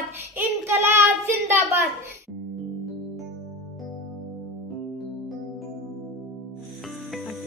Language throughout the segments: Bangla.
जिंदाबाद, इनकलाब जिंदाबाद।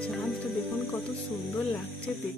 চাঁদটা দেখুন কত সুন্দর লাগছে দেখ।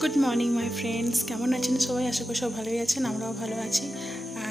গুড মর্নিং মাই ফ্রেন্ডস, কেমন আছেন সবাই? আশা করি সব ভালোই আছেন, আমরাও ভালো আছি।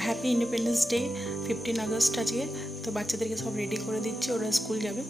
হ্যাপি ইন্ডিপেন্ডেন্স ডে 15 আগস্ট আজকে। তো বাচ্চাদেরকে সব রেডি করে দিচ্ছি, ওরা স্কুল যাবে।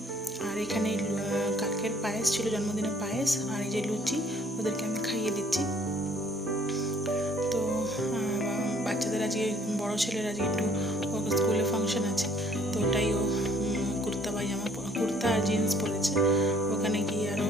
আর এখানে কালকের পায়েস ছিল, জন্মদিনের পায়েস, আর এই যে লুচি ওদেরকে আমি খাইয়ে দিচ্ছি। তো বাচ্চাদের আজকে বড়ো ছেলের আজকে একটু স্কুলে ফাংশন আছে, তো ওটাই ও কুর্তা আর জিন্স পরেছে। ওখানে গিয়ে আরও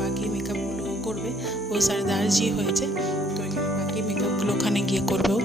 বাকি মেকআপগুলো করবে। ও সারদারজি হয়েছে, তো বাকি মেকআপগুলো ওখানে গিয়ে করবে ও।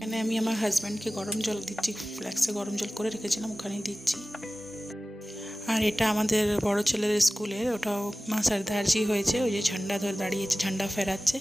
এখানে আমি আমার হাজব্যান্ডকে গরম জল দিচ্ছি, ফ্ল্যাক্সে গরম জল করে রেখেছিলাম, ওখানেই দিচ্ছি। আর এটা আমাদের বড় ছেলের স্কুলের, ওটাও মা সরদারজি হয়েছে। ওই যে ঝান্ডা ধরে দাঁড়িয়েছে, ঝান্ডা ফেরাচ্ছে,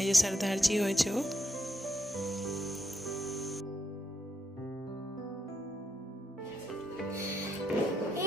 এই যে সরদারজি হয়েছে ও।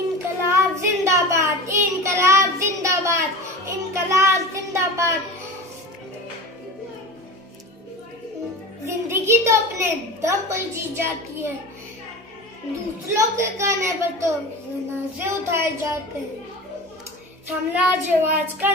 इनकलाब जिंदाबाद, इनकलाब जिंदाबाद, इनकलाब जिंदाबाद। जिंदगी तो अपने दम पर जी जाती है, दूसरों के कहने पर तो जनाजे उठाए जाते हैं। साम्राज्यवाद का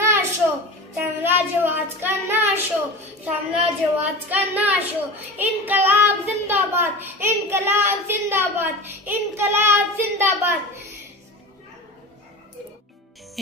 नाश हो, साम्राज्यवाद का नाश हो, साम्राज्यवाद का नाश हो। इनकलाब जिंदाबाद, इनकलाब जिंदाबाद, इनकलाब जिंदाबाद।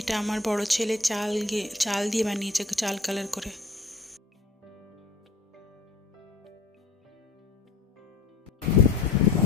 এটা আমার বড় ছেলে চাল দিয়ে বানিয়েছে, চাল কালার করে।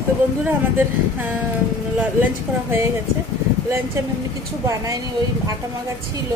তো বন্ধুরা, আমাদের লাঞ্চ করা হয়ে গেছে। লাঞ্চে আমি এমনি কিছু বানাইনি, ওই আটা মাখা ছিল,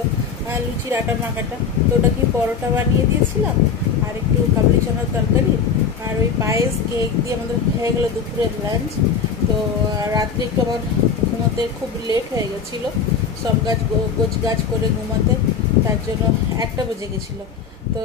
লুচির আটা মাখাটা, তো ওটা কি পরোটা বানিয়ে দিয়েছিলাম, আর একটু কাবলি চানার তরকারি, আর ওই পায়েস কেক দিয়ে আমাদের হয়ে গেলো দুপুরের লাঞ্চ। তো রাত্রে একটু আমার ঘুমাতে খুব লেট হয়ে গেছিলো, সব গোছ গাছ করে ঘুমাতে, তার জন্য 1টা বেজে গেছিলো। তো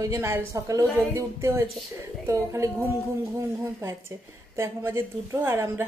ওই জন্য আর সকালেও জলদি উঠতে হয়েছে, তো খালি ঘুম ঘুম ঘুম ঘুম পাচ্ছে। তো এখন বাজে 2টো, আর আমরা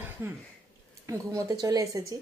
ঘুমোতে চলে এসেছি।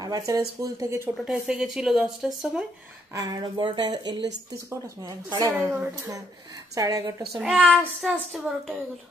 আর বাচ্চারা স্কুল থেকে, ছোটোটা এসে গেছিলো 10টার সময়, আর বড়োটা এলে কটার সময়? 11:30। হ্যাঁ, 11:30টার সময় আস্তে আস্তে 12টা হয়ে গেল।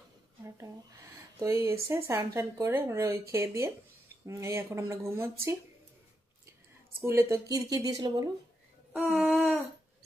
তো এই এসে স্নান টান করে আমরা ওই খেয়ে দিয়ে এই এখন আমরা ঘুমোচ্ছি। স্কুলে তো কি কি দিয়েছিল বলো?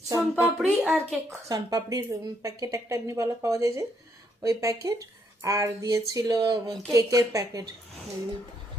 সোনপাপড়ি আর কেক। সোনপাপড়ির প্যাকেট একটা এমনি ভালো পাওয়া যায় যে, ওই প্যাকেট, আর দিয়েছিল কেকের প্যাকেট,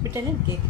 ব্রিটানিয়ার কেক।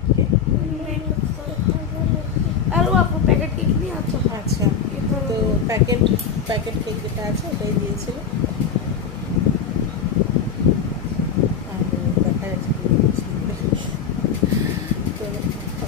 আর ও আপু প্যাকেট কেক নিয়ে আছে। আচ্ছা, তো প্যাকেট কেক যেটা আছে ওটাই দিয়েছিল। আর দেখা যাচ্ছে তো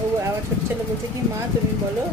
ও আমার ছোট ছেলে বলছে কি, মা তুমি বলো,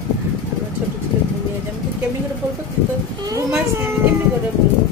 আমার ছোট ছেলে ঘুমিয়ে যায়। আমি কেমনি করে বলবো, তুই তো ঘুমাস, আমি কেমনি করে বলবো?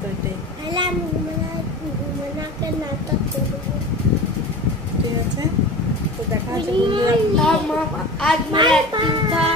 তো এটাই ঠিক আছে। তো দেখা হচ্ছে आज मेरा एक्टिंग था।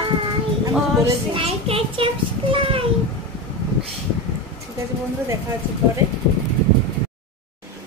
ঠিক আছে বন্ধুরা, দেখা হচ্ছে পরে।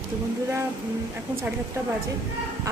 তো বন্ধুরা, এখন 7:30 বাজে,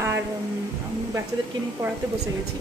আর আমি বাচ্চাদেরকে নিয়ে পড়াতে বসে গেছি।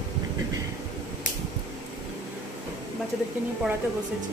বাচ্চাদেরকে নিয়ে পড়াতে বসেছি।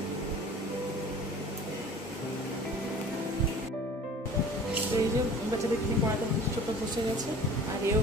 তো এই যে বাচ্চাদেরকে নিয়ে পড়াতে ছোটো বসে গেছে, আর এও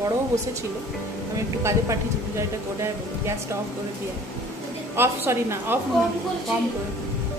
বড়ও বসেছিল। আমি একটু কাজে পাঠিয়েছি, গাড়িটা করে গ্যাসটা অফ করে দিয়ে,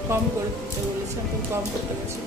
কম করে দিতে বলেছিলাম, তো কম করতে গেছি।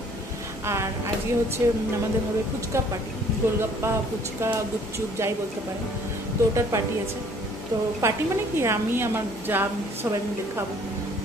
আর আজকে হচ্ছে আমাদের হবে ফুচকা পার্টি, গোলগাপ্পা, ফুচকা, গুপচুপ যাই বলতে পারেন, তো ওটার পার্টি আছে। তো পার্টি মানে কি, আমি আমার যা সবাই মিলে খাবো।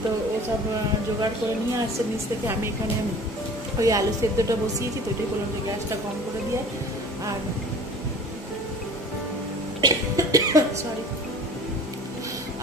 তো ও সব জোগাড় করে নিয়ে আসছে নিচ থেকে। আমি এখানে ওই আলু সেদ্ধটা বসিয়েছি, তো ওইটাই বললাম যে গ্যাসটা কম করে দিয়ে, আর সরি,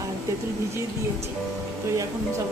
আর তেঁতুল ভিজিয়ে দিয়েছি। তো এখন সব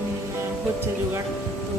হচ্ছে জোগাড়। তো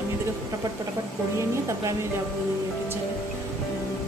আমি এদেরকে ফটাফট করিয়ে নিয়ে তারপরে আমি যাবো কিচেনে।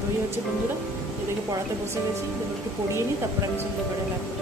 তো এই হচ্ছে বন্ধুরা, এদেরকে পড়াতে বসে গেছি, এদেরকে পড়িয়ে নিই, তারপরে আমি সন্ধ্যাবেলা লাগবো।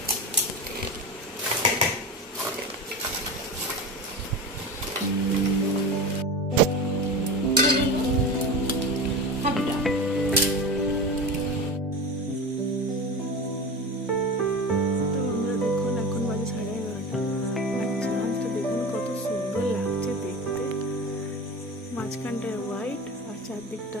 মাঝখানটায় হোয়াইট আর চারদিকটা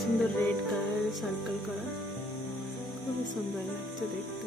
সুন্দর রেড কালারের সার্কেল করা, খুবই সুন্দর লাগছে দেখতে।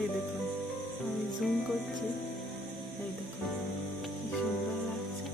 এই দেখুন আমি জুম করছি, এই দেখুন কি সুন্দর লাগছে।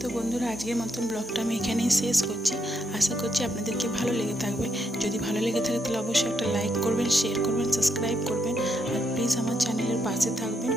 তো বন্ধুরা, আজকের মতন ব্লগটা আমি এখানেই শেষ করছি। আশা করছি আপনাদেরকে ভালো লেগে থাকবে। যদি ভালো লেগে থাকে তাহলে অবশ্যই একটা লাইক করবেন, শেয়ার করবেন, সাবস্ক্রাইব করবেন, আর প্লিজ আমার চ্যানেলের পাশে থাকবেন।